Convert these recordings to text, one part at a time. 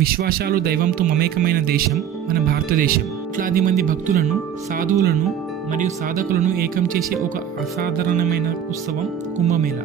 విశ్వాసాలు దైవంతో మమేకమైన దేశం మన భారతదేశం. కోట్లాది మంది భక్తులను, సాధువులను మరియు సాధకులను ఏకం చేసే ఒక అసాధారణమైన ఉత్సవం కుంభమేళా.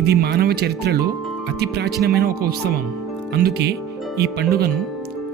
ఇది మానవ చరిత్రలో అతి ప్రాచీనమైన ఒక ఉత్సవం. అందుకే ఈ పండుగను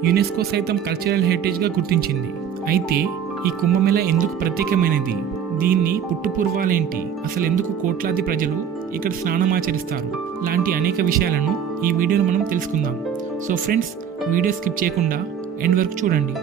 యునెస్కో సైతం కల్చరల్ హెరిటేజ్గా గుర్తించింది. అయితే ఈ కుంభమేళా ఎందుకు ప్రత్యేకమైనది? దీన్ని పుట్టుపూర్వాలేంటి? అసలు ఎందుకు కోట్లాది ప్రజలు ఇక్కడ స్నానమాచరిస్తారు? లాంటి అనేక విషయాలను ఈ వీడియోలో మనం తెలుసుకుందాం. సో ఫ్రెండ్స్, వీడియో స్కిప్ చేయకుండా ఎండ్ వరకు చూడండి.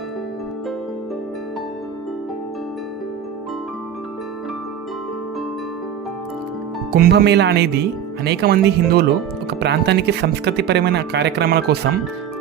కుంభమేళా అనేది అనేక మంది హిందువులు ఒక ప్రాంతానికి సంస్కృతిపరమైన కార్యక్రమాల కోసం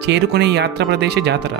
చేరుకునే యాత్ర ప్రదేశ జాతర.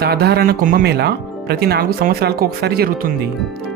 సాధారణ కుంభమేళా ప్రతి 4 సంవత్సరాలకు ఒకసారి జరుగుతుంది.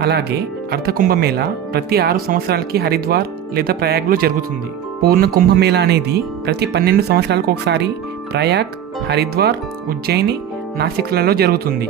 అలాగే అర్ధ కుంభమేళా ప్రతి 6 సంవత్సరాలకి హరిద్వార్ లేదా ప్రయాగ్లో జరుగుతుంది. పూర్ణ కుంభమేళా అనేది ప్రతి 12 సంవత్సరాలకు ఒకసారి ప్రయాగ్, హరిద్వార్, ఉజ్జయిని, నాసిక్లలో జరుగుతుంది.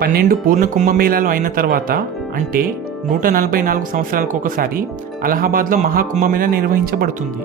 12 పూర్ణ కుంభమేళాలు అయిన తర్వాత, అంటే 144 సంవత్సరాలకు ఒకసారి అలహాబాద్లో మహాకుంభమేళా నిర్వహించబడుతుంది.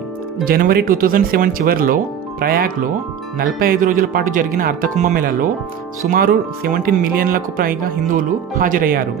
జనవరి 2007 చివరిలో ప్రయాగ్లో 45 రోజుల పాటు జరిగిన అర్ధ కుంభమేళాలో సుమారు 17 మిలియన్లకు పైగా హిందువులు హాజరయ్యారు.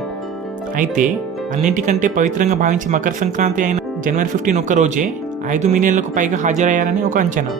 అయితే అన్నింటికంటే పవిత్రంగా భావించే మకర సంక్రాంతి అయిన జనవరి 15 ఒక్క రోజే 5 మిలియన్లకు పైగా హాజరయ్యారని ఒక అంచనా.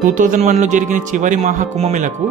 2001లో జరిగిన చివరి మహాకుంభమేళాకు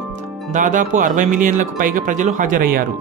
దాదాపు 60 మిలియన్లకు పైగా ప్రజలు హాజరయ్యారు.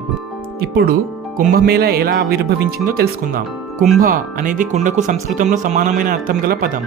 ఇప్పుడు కుంభమేళా ఎలా ఆవిర్భవించిందో తెలుసుకుందాం. కుంభ అనేది కుండకు సంస్కృతంలో సమానమైన అర్థం గల పదం.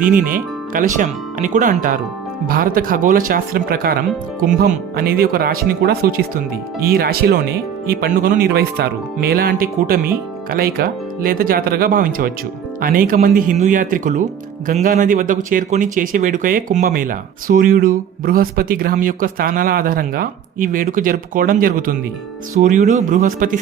దీనినే కలశం అని కూడా అంటారు. భారత ఖగోళ శాస్త్రం ప్రకారం కుంభం అనేది ఒక రాశిని కూడా సూచిస్తుంది. ఈ రాశిలోనే ఈ పండుగను నిర్వహిస్తారు. మేళా అంటే కూటమి, కలయిక లేదా జాతరగా భావించవచ్చు. అనేక మంది హిందూ యాత్రికులు గంగా నది వద్దకు చేరుకొని చేసే వేడుకయే కుంభమేళా. సూర్యుడు, బృహస్పతి గ్రహం యొక్క స్థానాల ఆధారంగా ఈ వేడుక జరుపుకోవడం జరుగుతుంది. సూర్యుడు బృహస్పతి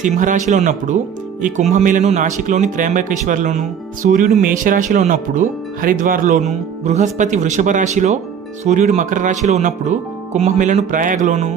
సింహరాశిలో ఉన్నప్పుడు ఈ కుంభమేళను నాసిక్లోని త్రయంబకేశ్వర్లోను, సూర్యుడు మేషరాశిలో ఉన్నప్పుడు హరిద్వార్లోను, బృహస్పతి వృషభ రాశిలో, సూర్యుడు మకర రాశిలో ఉన్నప్పుడు కుంభమేళను ప్రయాగ్లోను,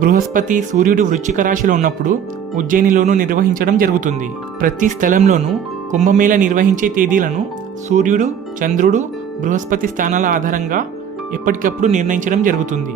బృహస్పతి సూర్యుడు వృశ్చిక రాశిలో ఉన్నప్పుడు ఉజ్జయినిలోనూ నిర్వహించడం జరుగుతుంది. ప్రతి స్థలంలోనూ కుంభమేళా నిర్వహించే తేదీలను సూర్యుడు, చంద్రుడు, బృహస్పతి స్థానాల ఆధారంగా ఎప్పటికప్పుడు నిర్ణయించడం జరుగుతుంది.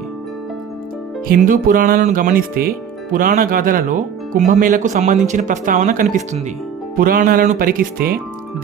హిందూ పురాణాలను గమనిస్తే పురాణ గాథలలో కుంభమేళాకు సంబంధించిన ప్రస్తావన కనిపిస్తుంది. పురాణాలను పరికిస్తే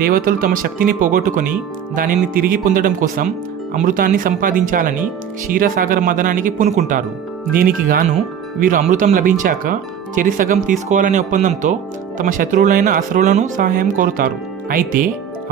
దేవతలు తమ శక్తిని పోగొట్టుకొని దానిని తిరిగి పొందడం కోసం అమృతాన్ని సంపాదించాలని క్షీరసాగర మదనానికి పూనుకుంటారు. దీనికి గాను వీరు అమృతం లభించాక చెరిసగం తీసుకోవాలనే ఒప్పందంతో తమ శత్రువులైన అసురులను సహాయం కోరుతారు. అయితే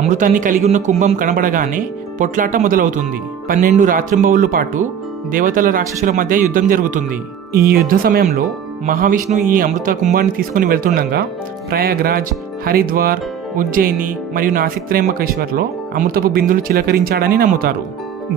అమృతాన్ని కలిగి ఉన్న కుంభం కనబడగానే పొట్లాట మొదలవుతుంది. 12 రాత్రింబవుల పాటు దేవతల రాక్షసుల మధ్య యుద్ధం జరుగుతుంది. ఈ యుద్ధ సమయంలో మహావిష్ణువు ఈ అమృత కుంభాన్ని తీసుకుని వెళ్తుండగా ప్రయాగ్రాజ్, హరిద్వార్, ఉజ్జయిని మరియు నాసిక్ త్రయంబకేశ్వర్లో అమృతపు బిందులు చిలకరించాడని నమ్ముతారు.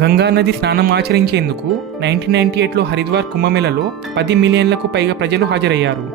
గంగా నది స్నానం ఆచరించేందుకు 1998లో హరిద్వార్ కుంభమేళాలో 10 మిలియన్లకు పైగా ప్రజలు హాజరయ్యారు.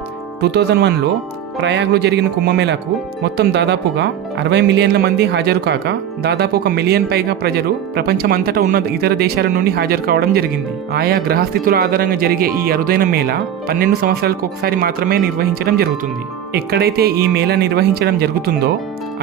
2001లో ప్రయాగ్లో జరిగిన కుంభమేళాకు మొత్తం దాదాపుగా 60 మిలియన్ల మంది హాజరు కాక దాదాపు 1 మిలియన్ పైగా ప్రజలు ప్రపంచమంతటా ఉన్న ఇతర దేశాల నుండి హాజరు కావడం జరిగింది. ఆయా గ్రహస్థితుల ఆధారంగా జరిగే ఈ అరుదైన మేళా 12 సంవత్సరాలకు ఒకసారి మాత్రమే నిర్వహించడం జరుగుతుంది. ఎక్కడైతే ఈ మేళా నిర్వహించడం జరుగుతుందో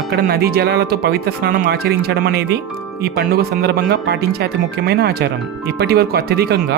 అక్కడ నదీ జలాలతో పవిత్ర స్నానం ఆచరించడం అనేది ఈ పండుగ సందర్భంగా పాటించే అతి ముఖ్యమైన ఆచారం. ఇప్పటి వరకు అత్యధికంగా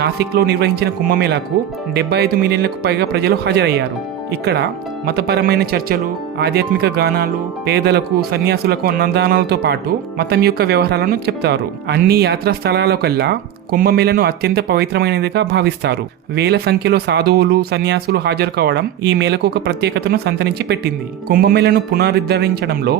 నాసిక్లో నిర్వహించిన కుంభమేళాకు 75 మిలియన్లకు పైగా ప్రజలు హాజరయ్యారు. ఇక్కడ మతపరమైన చర్చలు, ఆధ్యాత్మిక గానాలు, పేదలకు, సన్యాసులకు అన్నదానాలతో పాటు మతం యొక్క వ్యవహారాలను చెప్తారు. అన్ని యాత్రా స్థలాలకల్లా కుంభమేళను అత్యంత పవిత్రమైనదిగా భావిస్తారు. వేల సంఖ్యలో సాధువులు, సన్యాసులు హాజరు కావడం ఈ మేళకు ఒక ప్రత్యేకతను సంతరించి పెట్టింది. కుంభమేళను పునరుద్ధరించడంలో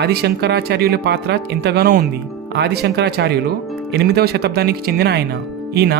ఆది శంకరాచార్యుల పాత్ర ఎంతగానో ఉంది. ఆది శంకరాచార్యులు 8వ శతాబ్దానికి చెందిన ఆయన. ఈయన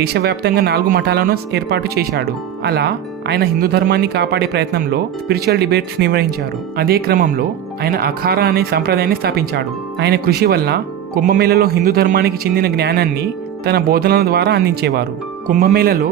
దేశవ్యాప్తంగా 4 మఠాలను ఏర్పాటు చేశాడు. అలా ఆయన హిందూ ధర్మాన్ని కాపాడే ప్రయత్నంలో స్పిరిచువల్ డిబేట్స్ నిర్వహించారు. అదే క్రమంలో ఆయన అఖారా అనే సంప్రదాయాన్ని స్థాపించాడు. ఆయన కృషి వల్ల కుంభమేళలో హిందూ ధర్మానికి చెందిన జ్ఞానాన్ని తన బోధనల ద్వారా అందించేవారు. కుంభమేళలో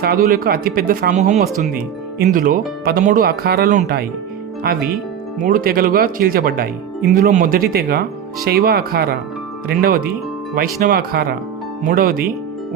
సాధువుల యొక్క అతిపెద్ద సమూహం వస్తుంది. ఇందులో 13 అఖారాలు ఉంటాయి. అవి 3 తెగలుగా చీల్చబడ్డాయి. ఇందులో మొదటి తెగ శైవ అఖారా, రెండవది వైష్ణవ అఖారా, మూడవది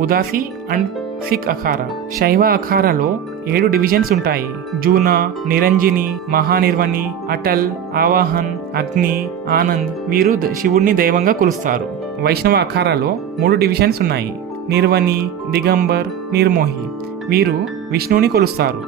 ఉదాసి అండ్ సిక్ అఖారా. శైవ అఖారాలో 7 డివిజన్స్ ఉంటాయి. జూనా, నిరంజిని, మహానిర్వని, అటల్, ఆవాహన్, అగ్ని, ఆనంద్ వీరు శివుడిని దైవంగా కొలుస్తారు. వైష్ణవ అఖారాలో 3 డివిజన్స్ ఉన్నాయి. నిర్వని, దిగంబర్, నిర్మోహి వీరు విష్ణువుని కొలుస్తారు.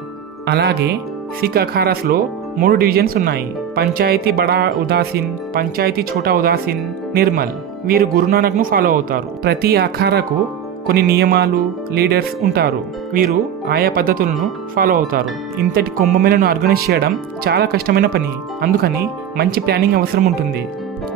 అలాగే సిక్ అఖారాస్లో 3 డివిజన్స్ ఉన్నాయి. పంచాయతీ బడా ఉదాసీన్, పంచాయతీ ఛోటా ఉదాసీన్, నిర్మల్. వీరు గురునానక్ను ఫాలో అవుతారు. ప్రతి అఖారాకు కొన్ని నియమాలు, లీడర్స్ ఉంటారు. వీరు ఆయా పద్ధతులను ఫాలో అవుతారు. ఇంతటి కుంభమేళను ఆర్గనైజ్ చేయడం చాలా కష్టమైన పని. అందుకని మంచి ప్లానింగ్ అవసరం ఉంటుంది.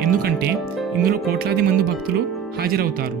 ఎందుకంటే ఇందులో కోట్లాది మంది భక్తులు హాజరవుతారు.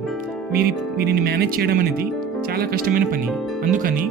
వీరిని మేనేజ్ చేయడం అనేది చాలా కష్టమైన పని. అందుకని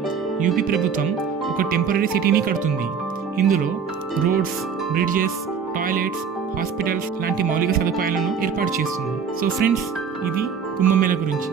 యూపీ ప్రభుత్వం ఒక టెంపరీ సిటీని కడుతుంది. ఇందులో రోడ్స్, బ్రిడ్జెస్, టాయిలెట్స్, హాస్పిటల్స్ లాంటి మౌలిక సదుపాయాలను ఏర్పాటు చేస్తుంది. సో ఫ్రెండ్స్, ఇది కుంభమేళ గురించి.